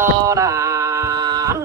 lo đà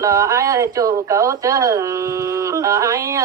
lo ai ơi chủ cấu chớ hừng lo ai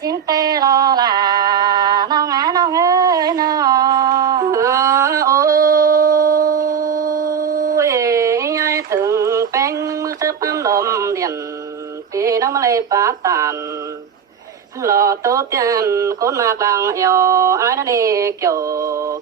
xin tê lo là nó ngã nó ơi nó ôi ai thường bén mức sắp ấm đom điện vì nó mới lấy phá tàn lo tốt tiền cốt mạc bằng eo ai nó đi kiểu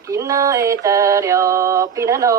kín nơi chờ điều pi nó nô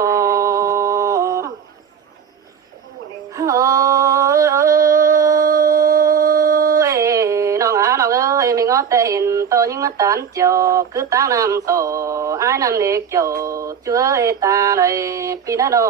ôi nó ngã nó ơi mình có tiền tôi nhưng mà tán chiều cứ tám năm tổ ai nằm đi kiểu chúa ta đây pi nó nô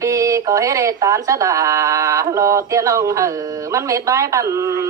pi có hết để tán sẽ đà lo tiền ông hử mắt mệt bãi bắn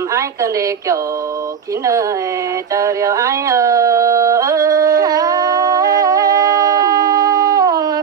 ai cần để kiểu kín nơi chờ điều ai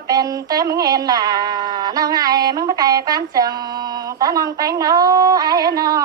เป็นเต้มึงเห็นล่ะน้องไอ้มึงไปไกลความเชิงสะน้องแป้งเนาะไอ้เนาะ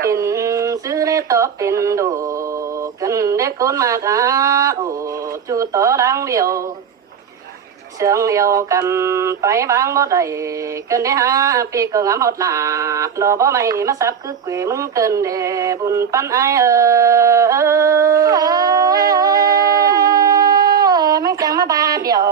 เป็นซื้อได้ต่อเป็นดูกันได้คนมากจูต่อดังเดียวเสียงเดียวกันไปบางบ่ได้เกินได้หาปีก็งามหดหลารอบ่ไม่มาสับคือเกวมึงเกินเดบุญปันไอมึงจังมาบาเบียว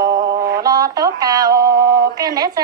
รอโต๊ะเก่าเกินได้เช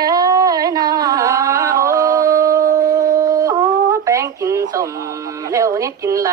ยเนาะ แป้งกินสมเร็วนี้กินไร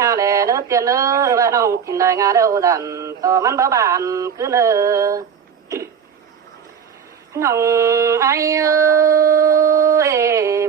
งาแลเนื้อเตียนเนื้อบ้านน้องกินไรงาเร็วดันต่อมันบ้าบานคือเนื้อน้องไอ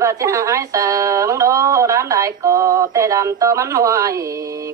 บ้าจะไอเสือมึงโดร้านได้ก่อแต่ดำต่อมันห่วย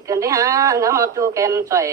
เกินที่หางามจูเกนสวย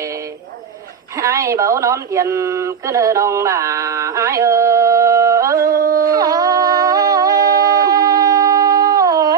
ไอเบานอนเอียนคือเนื้อน้องบ่าไอ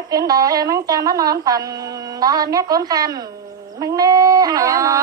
ขึ้นได้มึงจะมานอนฝันนอนเมียคนคันมึงเน่ไอ้เนา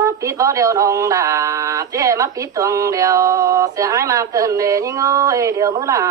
ะ ปิดบ่เดียวน้องด่าเจ๊มาปิดตวงเดียวเสียไอ้มาเกินเลยยิ่งโอ้ยเดียวมือหน้า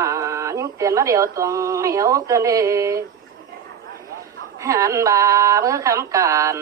ยิ่งเตียนมาเดียวตวงเหี่ยวเกินเลยหันบ่ามือคำกัน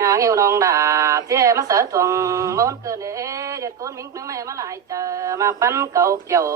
งาหิวน้องด่าเจ๊มาเสือตวงมนเกินเลยเด็ดคนมิ้งไม่มาหลายเจอมาปั้นเก่าเกี่ยว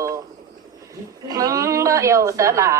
มึงบ่เอียวเสือหลา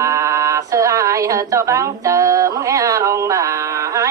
เสือไอ้เจ้าบังเจอมึงแอ่น้องด่าไอ้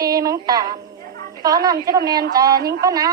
ตีมึงตามก็นั่นจะเป็นเมียนใจยิ่งก็น่า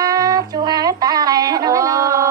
จูหายตาอะไรน้อยน้อย